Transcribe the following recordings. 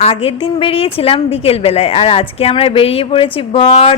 আগের দিন বেরিয়েছিলাম বিকেলবেলায়, আর আজকে আমরা বেরিয়ে পড়েছি বর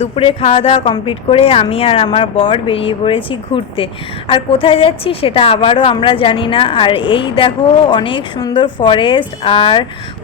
দুপুরে খাওয়া দাওয়া কমপ্লিট করে আমি আর আমার বর বেরিয়ে পড়েছি ঘুরতে। আর কোথায় যাচ্ছি সেটা আবারও আমরা জানি না। আর এই দেখো অনেক সুন্দর ফরেস্ট আর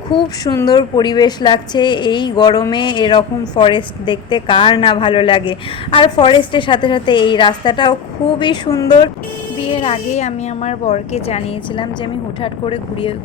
খুব সুন্দর পরিবেশ লাগছে এই গরমে। এরকম ফরেস্ট দেখতে কার না ভালো লাগে। আর ফরেস্টের সাথে সাথে এই রাস্তাটাও খুবই সুন্দর। বিয়ের আগেই আমি আমার বরকে জানিয়েছিলাম যে আমি হুটহাট করে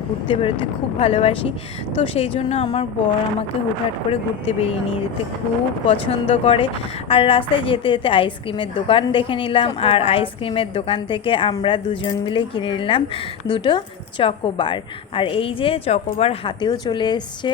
ঘুরতে বেরোতে খুব ভালোবাসি। তো সেই জন্য আমার বর আমাকে হুটহাট করে ঘুরতে বেরিয়ে নিয়ে যেতে খুব পছন্দ করে। আর রাস্তায় যেতে যেতে আইসক্রিমের দোকান দেখে নিলাম, আর আইসক্রিমের দোকান থেকে আমরা দুজন মিলে কিনে নিলাম দুটো চকোবার। আর এই যে চকোবার হাতেও চলে এসছে।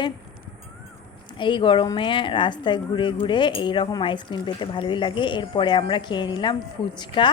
এই গরমে রাস্তায় ঘুরে ঘুরে এই রকম আইসক্রিম পেতে ভালোই লাগে। এরপরে আমরা খেয়ে নিলাম ফুচকা।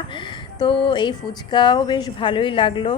তো এই ফুচকাও বেশ ভালোই লাগলো।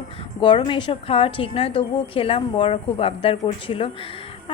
গরমে এসব খাওয়া ঠিক নয়, তবুও খেলাম, বড় খুব আবদার করছিল।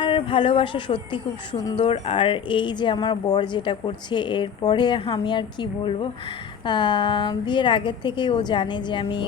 আর ভালোবাসা সত্যি খুব সুন্দর। আর এই যে আমার বর যেটা করছে, এরপরে আমি আর কি বলবো। বিয়ের আগের থেকেই ও জানে যে আমি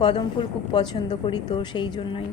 কদম ফুল খুব পছন্দ করি, তো সেই জন্যই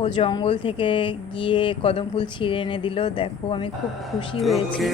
ও জঙ্গল থেকে গিয়ে কদম ফুল ছিঁড়ে এনে দিল। দেখো আমি খুব খুশি হয়েছি।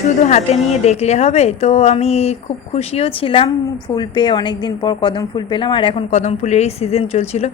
শুধু হাতে নিয়ে দেখলে হবে তো? আমি খুব খুশিও ছিলাম ফুল পেয়ে, অনেক দিন পর কদম ফুল পেলাম। আর এখন কদম ফুলেরই সিজন চলছিল।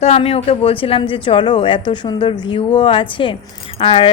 তো আমি ওকে বলছিলাম যে চলো, এত সুন্দর ভিউও আছে আর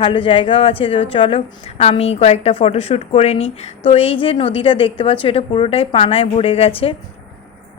ভালো জায়গাও আছে, তো চলো আমি কয়েকটা ফটোশ্যুট করে নিই। তো এই যে নদীটা দেখতে পাচ্ছ, এটা পুরোটাই পানায় ভরে গেছে।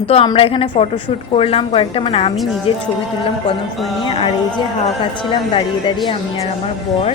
তো আমরা এখানে ফটোশ্যুট করলাম কয়েকটা, মানে আমি নিজের ছবি তুললাম কদম ফুল নিয়ে। আর এই যে হাওয়া খাচ্ছিলাম দাঁড়িয়ে দাঁড়িয়ে আমি আর আমার বর।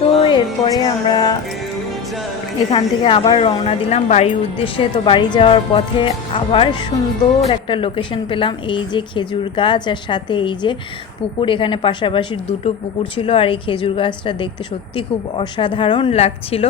তো এরপরে আমরা এখান থেকে আবার রওনা দিলাম বাড়ির উদ্দেশ্যে। তো বাড়ি যাওয়ার পথে আবার সুন্দর একটা লোকেশন পেলাম, এই যে খেজুর গাছ আর সাথে এই যে পুকুর। এখানে পাশাপাশি দুটো পুকুর ছিল, আর এই খেজুর গাছটা দেখতে সত্যি খুব অসাধারণ লাগছিল।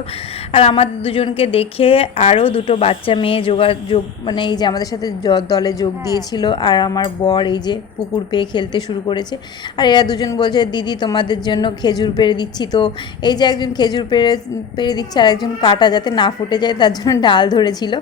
আর আমাদের দুজনকে দেখে আরও দুটো বাচ্চা মেয়ে যোগ মানে এই যে আমাদের সাথে দলে যোগ দিয়েছিল। আর আমার বর এই যে পুকুর পেয়ে খেলতে শুরু করেছে। আর এরা দুজন বলছে দিদি তোমাদের জন্য খেজুর পেড়ে দিচ্ছি। তো এই যে একজন খেজুর পেড়ে দিচ্ছে, আর একজন কাটা যাতে না ফুটে যায় তার জন্য ডাল ধরেছিল।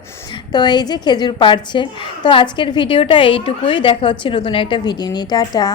তো এই যে খেজুর পাড়ছে। তো আজকের ভিডিওটা এইটুকুই, দেখা হচ্ছে নতুন একটা ভিডিও নিয়ে। টাটা।